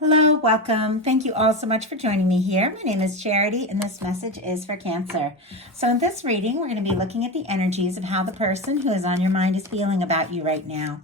Hello, welcome. Thank you all so much for joining me here. My name is Charity, and this message is for Cancer. So, in this reading, we're going to be looking at the energies of how the person who is on your mind is feeling about you right now,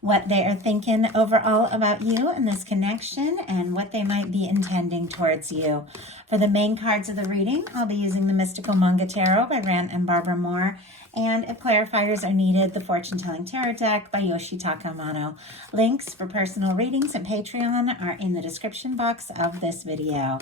what they are thinking overall about you and this connection, and what they might be intending towards you. For the main cards of the reading, I'll be using the Mystical Manga Tarot by Rand and Barbara Moore. And if clarifiers are needed, the Fortune Telling Tarot Deck by Yoshitaka Amano. Links for personal readings and Patreon are in the description box of this video.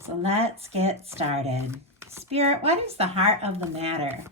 So let's get started. Spirit, what is the heart of the matter?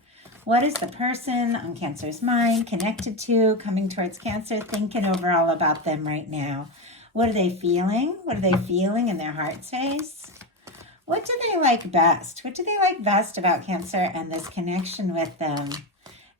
What is the person on Cancer's mind connected to, coming towards Cancer, thinking overall about them right now? What are they feeling? What are they feeling in their heart space? What do they like best? What do they like best about Cancer and this connection with them?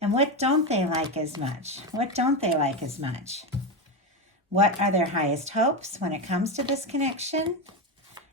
And what don't they like as much? What don't they like as much? What are their highest hopes when it comes to this connection?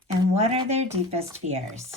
And what are their deepest fears?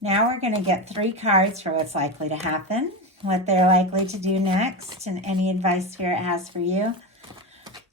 Now we're going to get 3 cards for what's likely to happen, what they're likely to do next, and any advice Spirit has for you.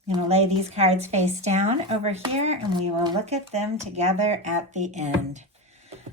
I'm going to lay these cards face down over here, and we will look at them together at the end.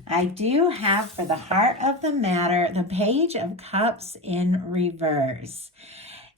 I do have for the heart of the matter the Page of Cups in reverse.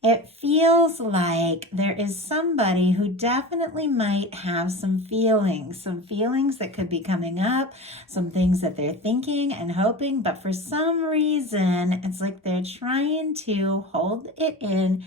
It feels like there is somebody who definitely might have some feelings that could be coming up, some things that they're thinking and hoping, but for some reason, it's like they're trying to hold it in,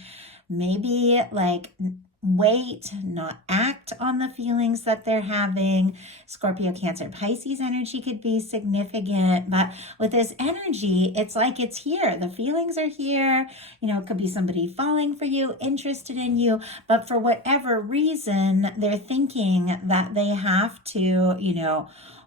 maybe like wait, not act on the feelings that they're having. Scorpio, Cancer, Pisces energy could be significant, but with this energy, it's like it's here. The feelings are here. It could be somebody falling for you, interested in you, but for whatever reason, they're thinking that they have to,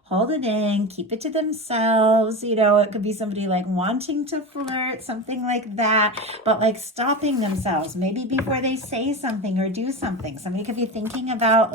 hold it in, keep it to themselves. It could be somebody like wanting to flirt, something like that, but like stopping themselves maybe before they say something or do something. Somebody could be thinking about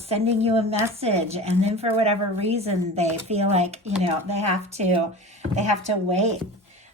sending you a message, and then for whatever reason they feel like, they have to wait.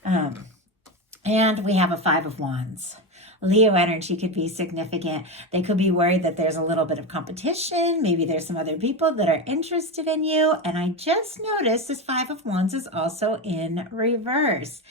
And we have a 5 of Wands. Leo energy could be significant. They could be worried that there's a little bit of competition. Maybe there's some other people that are interested in you. And I just noticed this 5 of Wands is also in reverse.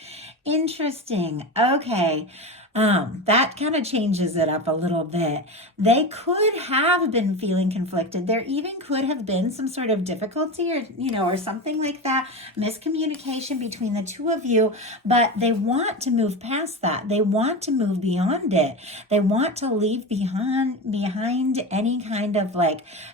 Interesting. Okay. That kind of changes it up a little bit. They could have been feeling conflicted. There even could have been some sort of difficulty or something like that, miscommunication between the two of you, but they want to move past that. They want to move beyond it. They want to leave behind any kind of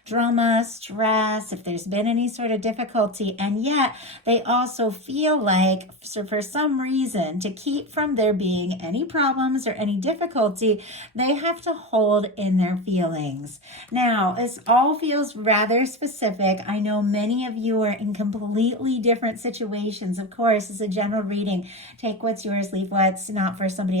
drama, stress, if there's been any sort of difficulty. And yet they also feel like, for some reason, to keep from there being any problems or any difficulty, they have to hold in their feelings. Now, this all feels rather specific. I know many of you are in completely different situations. Of course, it's a general reading. Take what's yours, leave what's not for somebody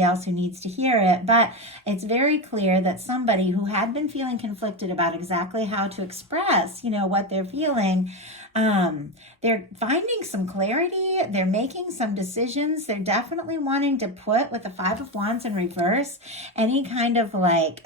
else who needs to hear it. But it's very clear that somebody who had been feeling conflicted about exactly how to express, what they're feeling, they're finding some clarity. They're making some decisions. They're definitely wanting to put, with the 5 of Wands in reverse, any kind of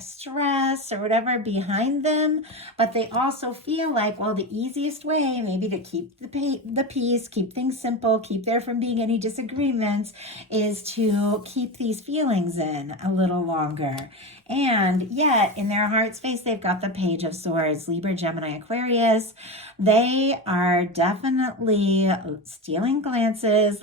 stress or whatever behind them. But they also feel like, well, the easiest way maybe to keep the peace, keep things simple, keep there from being any disagreements, is to keep these feelings in a little longer. And yet in their heart space, they've got the Page of Swords, Libra, Gemini, Aquarius. They are definitely stealing glances,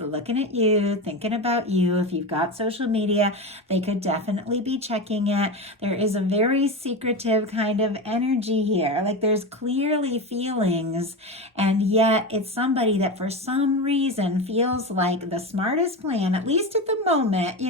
looking at you, thinking about you. If you've got social media, they could definitely be checking it. There is a very secretive kind of energy here. There's clearly feelings, and yet it's somebody that for some reason feels like the smartest plan, at least at the moment,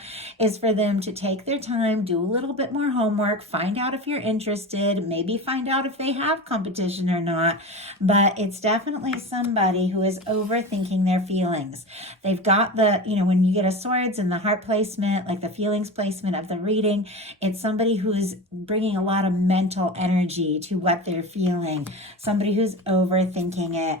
is for them to take their time, do a little bit more homework, find out if you're interested, maybe find out if they have competition or not. But it's definitely somebody who is overthinking their feelings. They've got the, when you get a swords in the heart placement, like the feelings placement of the reading, it's somebody who's bringing a lot of mental energy to what they're feeling, somebody who's overthinking it.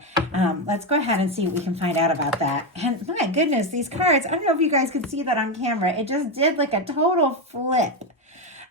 Let's go ahead and see what we can find out about that. And my goodness, these cards, I don't know if you guys could see that on camera. It just did like a total flip.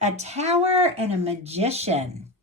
A Tower and a Magician.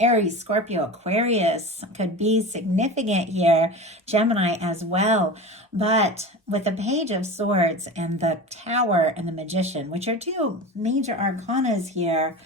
Aries, Scorpio, Aquarius could be significant here, Gemini as well. But with the Page of Swords and the Tower and the Magician, which are two major arcanas here,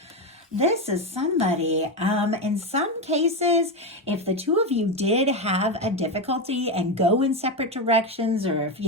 this is somebody, in some cases, if the two of you did have a difficulty and go in separate directions, or if,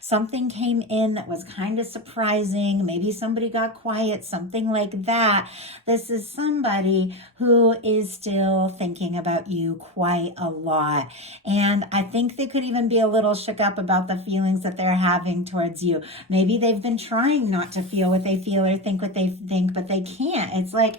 something came in that was kind of surprising, maybe somebody got quiet, something like that, this is somebody who is still thinking about you quite a lot. And I think they could even be a little shook up about the feelings that they're having towards you. Maybe they've been trying not to feel what they feel or think what they think, but they can't. It's like,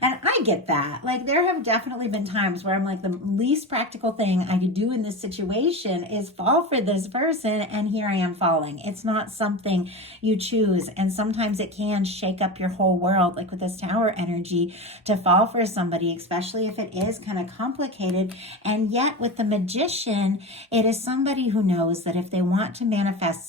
and I get that. Like, there have definitely been times where I'm like, the least practical thing I could do in this situation is fall for this person, and here I am falling. It's not something you choose, and sometimes it can shake up your whole world, like with this Tower energy, to fall for somebody, especially if it is kind of complicated. And yet with the Magician, it is somebody who knows that if they want to manifest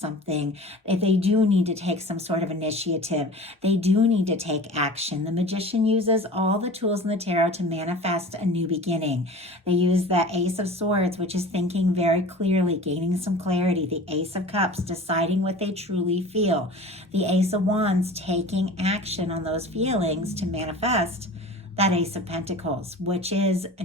something, if they do need to take some sort of initiative, they do need to take action. The Magician uses all the tools in the tarot to manifest a new beginning. They use the Ace of Swords, which is thinking very clearly, gaining some clarity. The Ace of Cups, deciding what they truly feel. The Ace of Wands, taking action on those feelings to manifest that Ace of Pentacles, which is a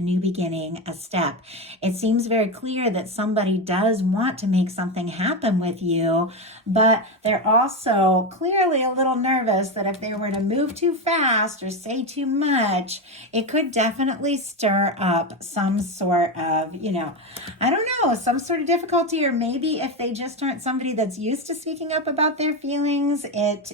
new beginning, a step. It seems very clear that somebody does want to make something happen with you, but they're also clearly a little nervous that if they were to move too fast or say too much, it could definitely stir up some sort of, I don't know, some sort of difficulty. Or maybe if they just aren't somebody that's used to speaking up about their feelings, it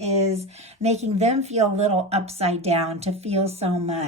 is making them feel a little upside down to feel so much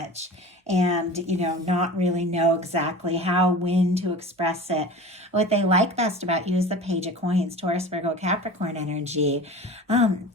and, not really know exactly how, when to express it. What they like best about you is the Page of Coins, Taurus, Virgo, Capricorn energy.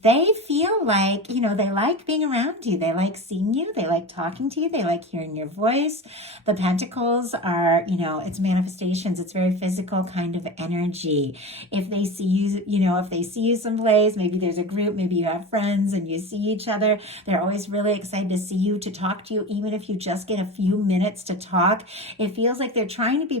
They feel like, they like being around you. They like seeing you. They like talking to you. They like hearing your voice. The Pentacles are, it's manifestations. It's very physical kind of energy. If they see you, if they see you someplace, maybe there's a group, maybe you have friends and you see each other, they're always really excited to see you, to talk to you, even if you just get a few minutes to talk. It feels like they're trying to be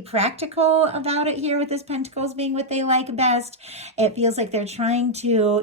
practical about it here with this Pentacles being what they like best. It feels like they're trying to,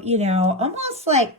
almost like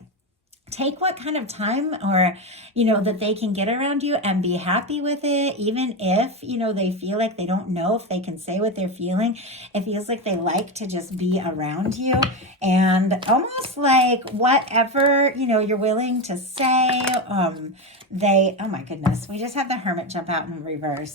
take what kind of time or, that they can get around you and be happy with it, even if, they feel like they don't know if they can say what they're feeling. It feels like they like to just be around you, and almost like whatever, you're willing to say, oh my goodness, we just had the Hermit jump out in reverse.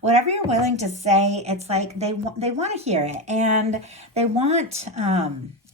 Whatever you're willing to say, it's like they want to hear it, and they want,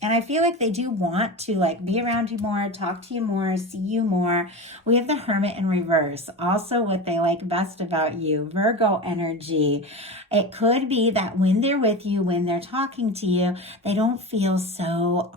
and I feel like they do want to be around you more, talk to you more, see you more. We have the Hermit in reverse. Also, what they like best about you, Virgo energy. It could be that when they're with you, when they're talking to you, they don't feel so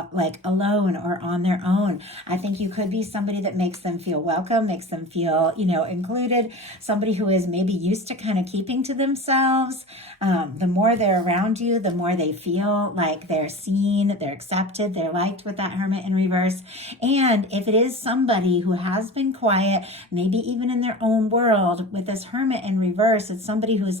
alone or on their own. I think you could be somebody that makes them feel welcome, makes them feel, included, somebody who is maybe used to kind of keeping to themselves. The more they're around you, the more they feel like they're seen, they're accepted, they're liked with that Hermit in reverse. And if it is somebody who has been quiet, maybe even in their own world, with this Hermit in reverse, it's somebody who's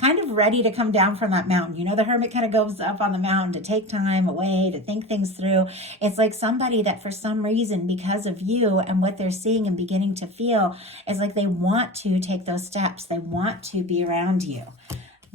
kind of ready to come down from that mountain. The Hermit kind of goes up on the mountain to take time away, to think things through. It's like somebody that for some reason, because of you and what they're seeing and beginning to feel, is like they want to take those steps. They want to be around you.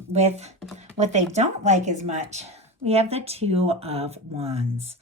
With what they don't like as much, we have the Two of Wands.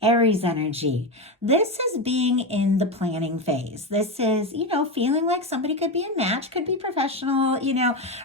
Aries energy. This is being in the planning phase. This is, feeling like somebody could be a match, could be professional,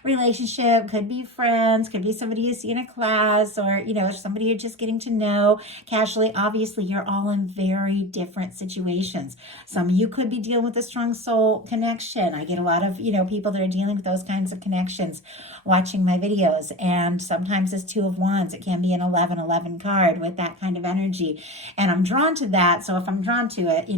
relationship, could be friends, could be somebody you see in a class, or, somebody you're just getting to know casually. Obviously, you're all in very different situations. Some of you could be dealing with a strong soul connection. I get a lot of, people that are dealing with those kinds of connections watching my videos. And sometimes this Two of Wands, it can be an 11-11 card with that kind of energy. And I'm drawn to that. So if I'm drawn to it,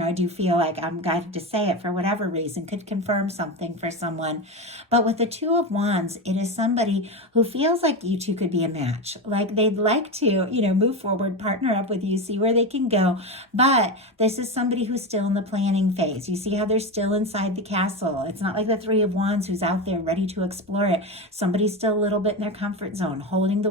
I do feel like I'm guided to say it for whatever reason, could confirm something for someone. But with the Two of Wands, it is somebody who feels like you two could be a match. Like they'd like to, move forward, partner up with you, see where they can go. But this is somebody who's still in the planning phase. You see how they're still inside the castle. It's not like the Three of Wands who's out there ready to explore it. Somebody's still a little bit in their comfort zone, holding the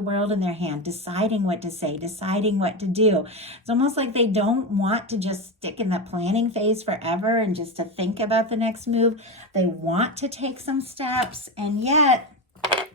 world in their hand, deciding what to say, deciding what to do. It's almost like they don't want to just stick in the planning phase forever and just to think about the next move. They want to take some steps, and yet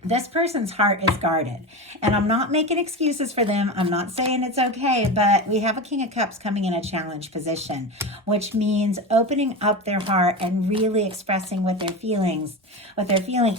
this person's heart is guarded. And I'm not making excuses for them. I'm not saying it's okay, but we have a King of Cups coming in a challenge position, which means opening up their heart and really expressing what they're feeling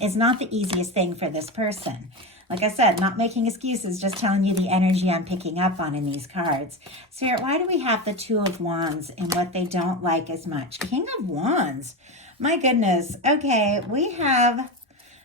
is not the easiest thing for this person. Like I said, not making excuses, just telling you the energy I'm picking up on in these cards. Spirit, why do we have the Two of Wands and what they don't like as much? King of Wands. My goodness. Okay, we have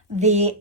the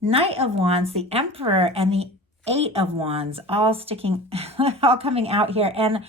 Knight of Wands, the Emperor, and the Eight of Wands all coming out here. And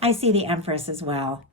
I see the Empress as well.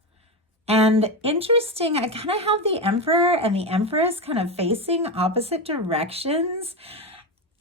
And interesting, I kind of have the Emperor and the Empress kind of facing opposite directions.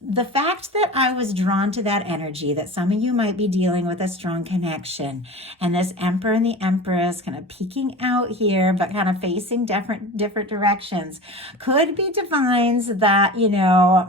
The fact that I was drawn to that energy, that some of you might be dealing with a strong connection, and this Emperor and the Empress kind of peeking out here, but kind of facing different directions, could be divines that,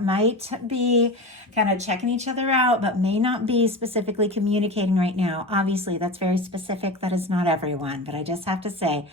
might be kind of checking each other out, but may not be specifically communicating right now. Obviously, that's very specific. That is not everyone, but I just have to say,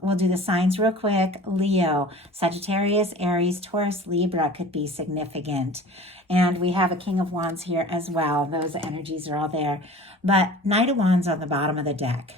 we'll do the signs real quick. Leo, Sagittarius, Aries, Taurus, Libra could be significant. And we have a King of Wands here as well. Those energies are all there. But Knight of Wands on the bottom of the deck.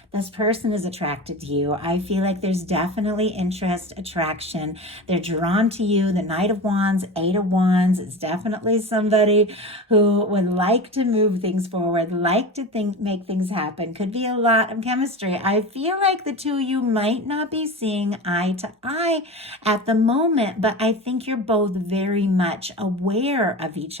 This person is attracted to you. I feel like there's definitely interest, attraction. They're drawn to you. The Knight of Wands, Eight of Wands is definitely somebody who would like to move things forward, like to make things happen. Could be a lot of chemistry. I feel like the two of you might not be seeing eye to eye at the moment, but I think you're both very much aware of each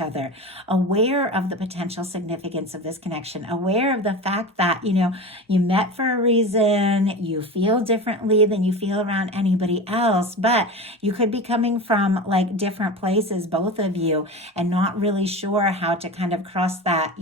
other, aware of the potential significance of this connection, aware of the fact that, you met for a reason, you feel differently than you feel around anybody else, but you could be coming from like different places, both of you, and not really sure how to kind of cross that,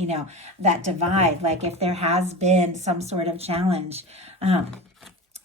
that divide. Like if there has been some sort of challenge.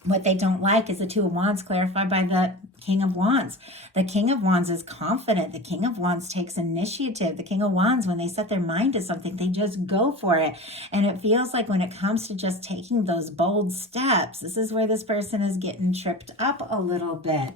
What they don't like is the Two of Wands clarified by the King of Wands. The King of Wands is confident. The King of Wands takes initiative. The King of Wands, when they set their mind to something, they just go for it. And it feels like when it comes to just taking those bold steps, this is where this person is getting tripped up a little bit.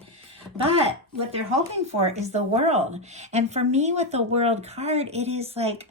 But what they're hoping for is the World. And for me, with the World card, it is like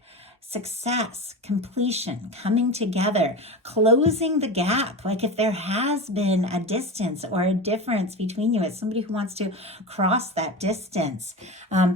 success, completion, coming together, closing the gap. Like if there has been a distance or a difference between you, it's somebody who wants to cross that distance.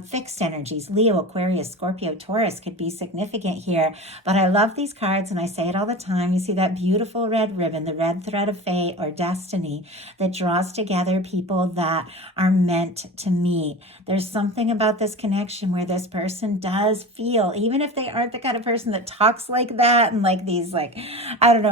Fixed energies, Leo, Aquarius, Scorpio, Taurus could be significant here. But I love these cards and I say it all the time. You see that beautiful red ribbon, the red thread of fate or destiny that draws together people that are meant to meet. There's something about this connection where this person does feel, even if they aren't the kind of person that talks like that and like these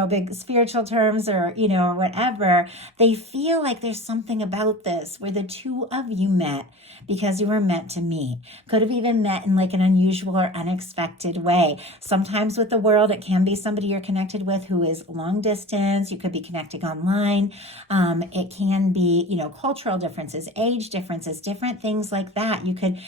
big spiritual terms or or whatever, they feel like there's something about this where the two of you met because you were meant to meet. Could have even met in like an unusual or unexpected way. Sometimes with the World, it can be somebody you're connected with who is long distance. You could be connecting online. It can be, cultural differences, age differences, different things like that. You could,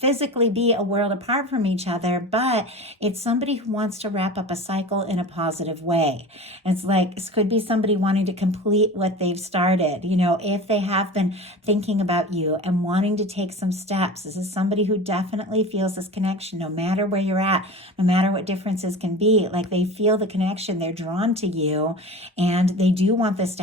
physically be a world apart from each other, but it's somebody who wants to wrap up a cycle in a positive way. It's like, this could be somebody wanting to complete what they've started. If they have been thinking about you and wanting to take some steps, this is somebody who definitely feels this connection, no matter where you're at, no matter what differences can be. Like they feel the connection, they're drawn to you, and they do want this to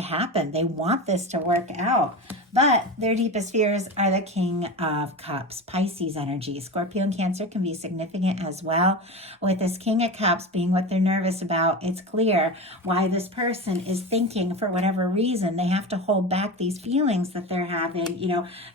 happen. They want this to work out. But their deepest fears are the King of Cups, Pisces energy. Scorpio and Cancer can be significant as well. With this King of Cups being what they're nervous about, it's clear why this person is thinking, for whatever reason, they have to hold back these feelings that they're having.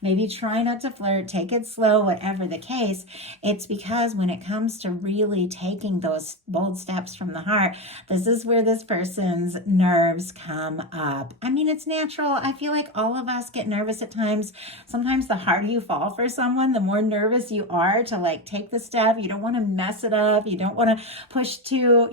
Maybe try not to flirt, take it slow, whatever the case. It's because when it comes to really taking those bold steps from the heart, this is where this person's nerves come up. I mean, it's natural. I feel like all of us get nervous at times. Sometimes the harder you fall for someone, the more nervous you are to take the step. You don't want to mess it up. You don't want to push too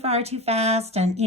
far, too fast and,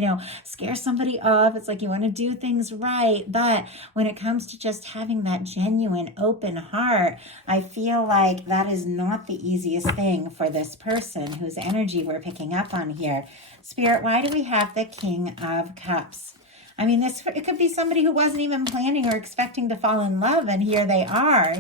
scare somebody off. It's like you want to do things right. But when it comes to just having that genuine, open heart, I feel like that is not the easiest thing for this person whose energy we're picking up on here. Spirit, why do we have the King of Cups? I mean, it could be somebody who wasn't even planning or expecting to fall in love, and here they are,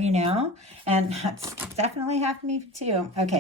and that's definitely happened to me too. Okay.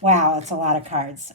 Wow, it's a lot of cards.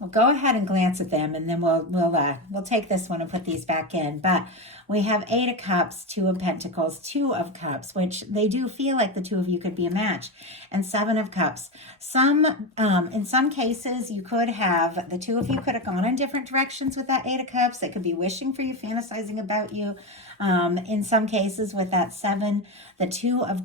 We'll go ahead and glance at them, and then we'll take this one and put these back in. But we have 8 of Cups, 2 of Pentacles, 2 of Cups, which they do feel like the two of you could be a match, and 7 of Cups. In some cases, you could have, the two of you could have gone in different directions with that 8 of Cups. They could be wishing for you, fantasizing about you. In some cases with that 7, the 2 of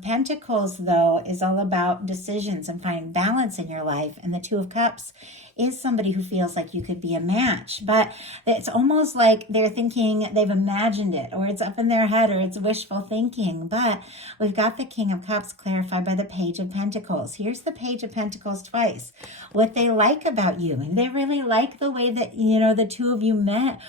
Pentacles, though, is all about decisions and finding balance in your life. And the 2 of Cups is somebody who feels like you could be a match. But it's almost like they're thinking, they've imagined it, or it's up in their head, or it's wishful thinking. But we've got the King of Cups clarified by the Page of Pentacles. Here's the Page of Pentacles twice. What they like about you. And they really like the way that, the two of you met,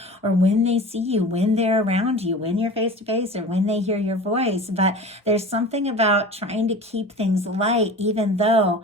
or when they see you, when they're around you, when you're face to face, or when they hear your voice. But there's something about trying to keep things light, even though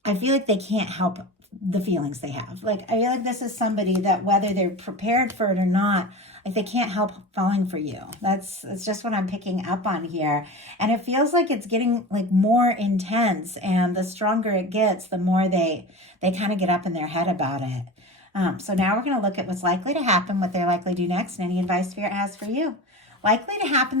I feel like they can't help the feelings they have. I feel like this is somebody that, whether they're prepared for it or not, they can't help falling for you. That's just what I'm picking up on here. And it feels like it's getting more intense, and the stronger it gets, the more they kind of get up in their head about it. So now we're going to look at what's likely to happen, what they're likely to do next, and any advice Spirit has for you. Likely to happen,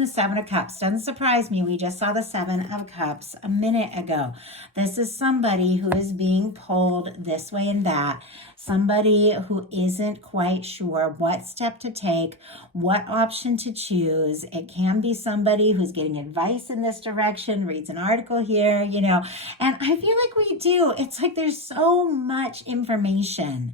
the 7 of Cups. Doesn't surprise me. We just saw the 7 of Cups a minute ago. This is somebody who is being pulled this way and that. Somebody who isn't quite sure what step to take, what option to choose. It can be somebody who's getting advice in this direction, reads an article here, and I feel like we do. It's like there's so much information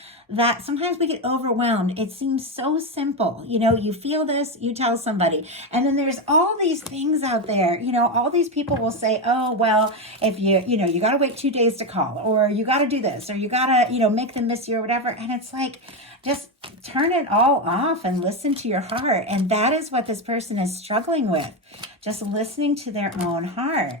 that sometimes we get overwhelmed. It seems so simple. You feel this, you tell somebody. And then there's all these things out there. All these people will say, oh, well, if you got to wait 2 days to call, or you got to do this, or you got to, make them miss you, or whatever. And it's like, just turn it all off and listen to your heart. And that is what this person is struggling with. Just listening to their own heart.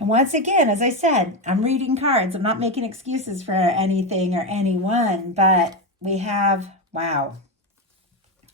And once again, as I said, I'm reading cards. I'm not making excuses for anything or anyone, but we have, wow,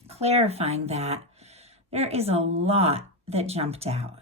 clarifying that there is a lot that jumped out.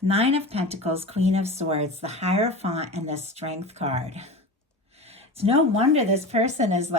9 of Pentacles, Queen of Swords, the Hierophant, and the Strength card. It's no wonder this person is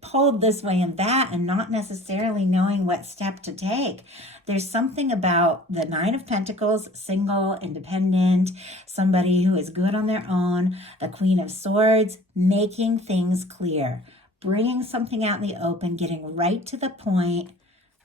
pulled this way and that, and not necessarily knowing what step to take. There's something about the 9 of Pentacles, single, independent, somebody who is good on their own. The Queen of Swords, making things clear, bringing something out in the open, getting right to the point.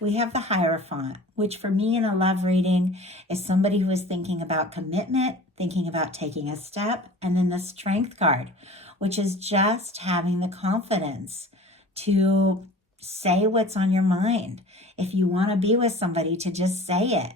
We have the Hierophant, which for me in a love reading is somebody who is thinking about commitment, thinking about taking a step. And then the Strength card, which is just having the confidence to say what's on your mind. If you want to be with somebody, to just say it.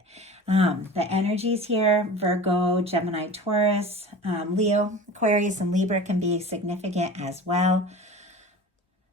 The energies here, Virgo, Gemini, Taurus, Leo, Aquarius, and Libra can be significant as well.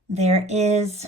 There is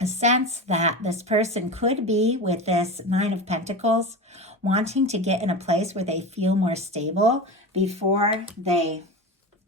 a sense that this person could be, with this 9 of Pentacles, wanting to get in a place where they feel more stable before they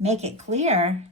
make it clear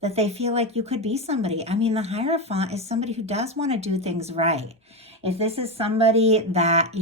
that they feel like you could be somebody. I mean, the Hierophant is somebody who does want to do things right. If this is somebody that,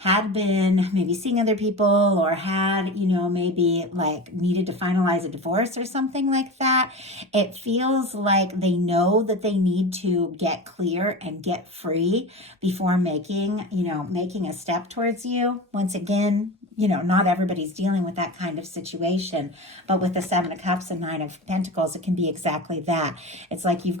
had been maybe seeing other people or had, maybe like needed to finalize a divorce or something like that, it feels like they know that they need to get clear and get free before making a step towards you. Once again, not everybody's dealing with that kind of situation, but with the Seven of Cups and Nine of Pentacles, it can be exactly that. It's like you've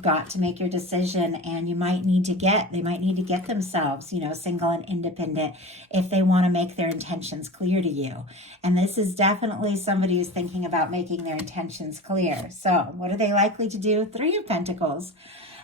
got to make your decision, and they might need to get themselves, single and independent if they want to make their intentions clear to you. And this is definitely somebody who's thinking about making their intentions clear. So what are they likely to do? Three of Pentacles.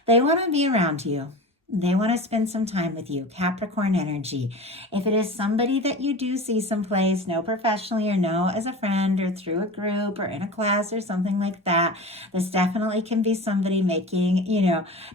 They want to be around you. They want to spend some time with you. Capricorn energy. If it is somebody that you do see someplace, know professionally or know as a friend or through a group or in a class or something like that, this definitely can be somebody making,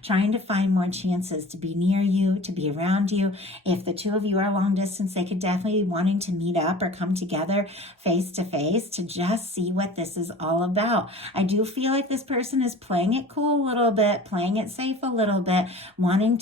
trying to find more chances to be near you, to be around you. If the two of you are long distance, they could definitely be wanting to meet up or come together face to face to just see what this is all about. I do feel like this person is playing it cool a little bit, playing it safe a little bit, wanting to,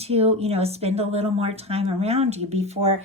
spend a little more time around you before,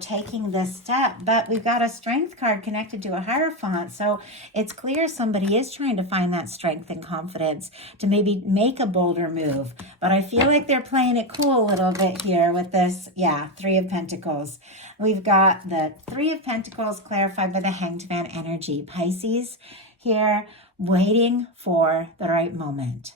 taking this step. But we've got a Strength card connected to a Hierophant. So it's clear somebody is trying to find that strength and confidence to maybe make a bolder move. But I feel like they're playing it cool a little bit here with this, Three of Pentacles. We've got the Three of Pentacles clarified by the Hanged Man energy. Pisces here, waiting for the right moment.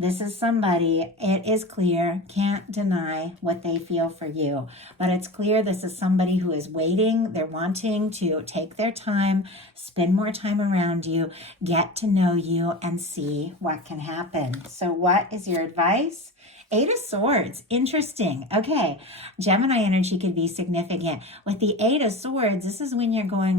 This is somebody, it is clear, can't deny what they feel for you. But it's clear this is somebody who is waiting. They're wanting to take their time, spend more time around you, get to know you, and see what can happen. So what is your advice? Eight of Swords. Interesting. Okay. Gemini energy could be significant. With the Eight of Swords, this is when you're going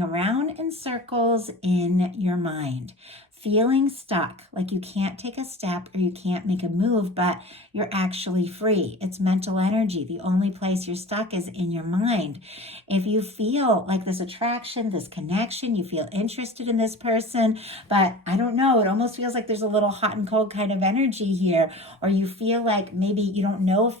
around in circles in your mind, feeling stuck, like you can't take a step or you can't make a move, but you're actually free. It's mental energy. The only place you're stuck is in your mind. If you feel like this attraction, this connection, you feel interested in this person, but I don't know, it almost feels like there's a little hot and cold kind of energy here, or you feel like maybe you don't know if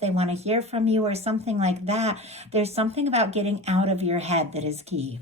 they want to hear from you or something like that. There's something about getting out of your head that is key.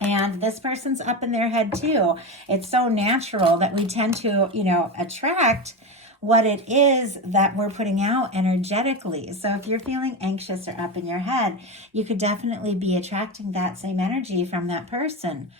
And this person's up in their head too. It's so natural that we tend to, attract what it is that we're putting out energetically. So if you're feeling anxious or up in your head, you could definitely be attracting that same energy from that person.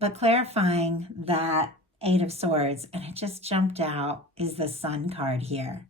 But clarifying that Eight of Swords, and it just jumped out, is the Sun card here.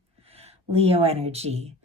Leo energy.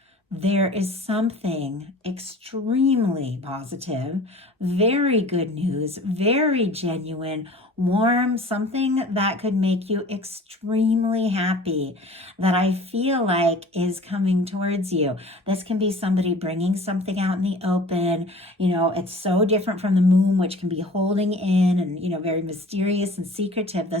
There is something extremely positive, very good news, very genuine, warm, something that could make you extremely happy that I feel like is coming towards you. This can be somebody bringing something out in the open. It's so different from the moon, which can be holding in and, very mysterious and secretive. The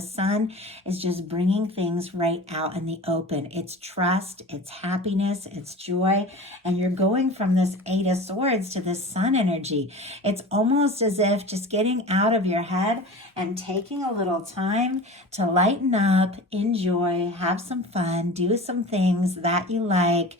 sun is just bringing things right out in the open. It's trust, it's happiness, it's joy. And you're going from this Eight of Swords to this Sun energy. It's almost as if just getting out of your head and taking a little time to lighten up, enjoy, have some fun, do some things that you like.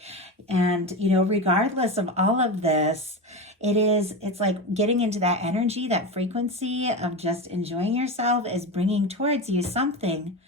And, regardless of all of this, it's like getting into that energy, that frequency of just enjoying yourself is bringing towards you something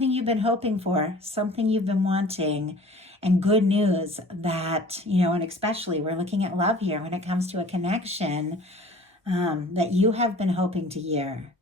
you've been hoping for, something you've been wanting. And good news that, and especially we're looking at love here when it comes to a connection that you have been hoping to hear.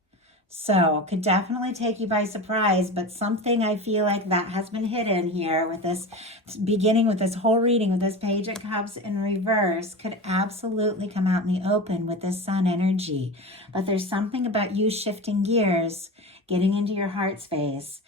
So could definitely take you by surprise, but something I feel like that has been hidden here with this, beginning with this whole reading with this Page of Cups in reverse, could absolutely come out in the open with this Sun energy. But there's something about you shifting gears, getting into your heart space,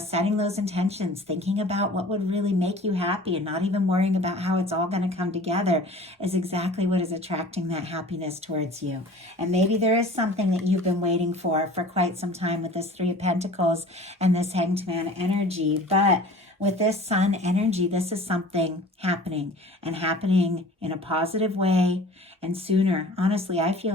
setting those intentions, thinking about what would really make you happy and not even worrying about how it's all going to come together is exactly what is attracting that happiness towards you. And maybe there is something that you've been waiting for quite some time with this Three of Pentacles and this Hanged Man energy. But with this sun energy, this is something happening and happening in a positive way and sooner. Honestly, I feel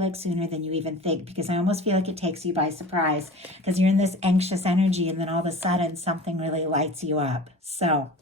like sooner than you even think, because I almost feel like it takes you by surprise because you're in this anxious energy and then all of a sudden something really lights you up. So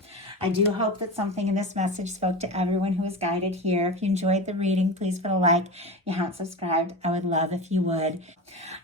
I do hope that something in this message spoke to everyone who is guided here. If you enjoyed the reading, please put a like. If you haven't subscribed, I would love if you would.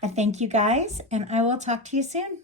I thank you guys, and I will talk to you soon.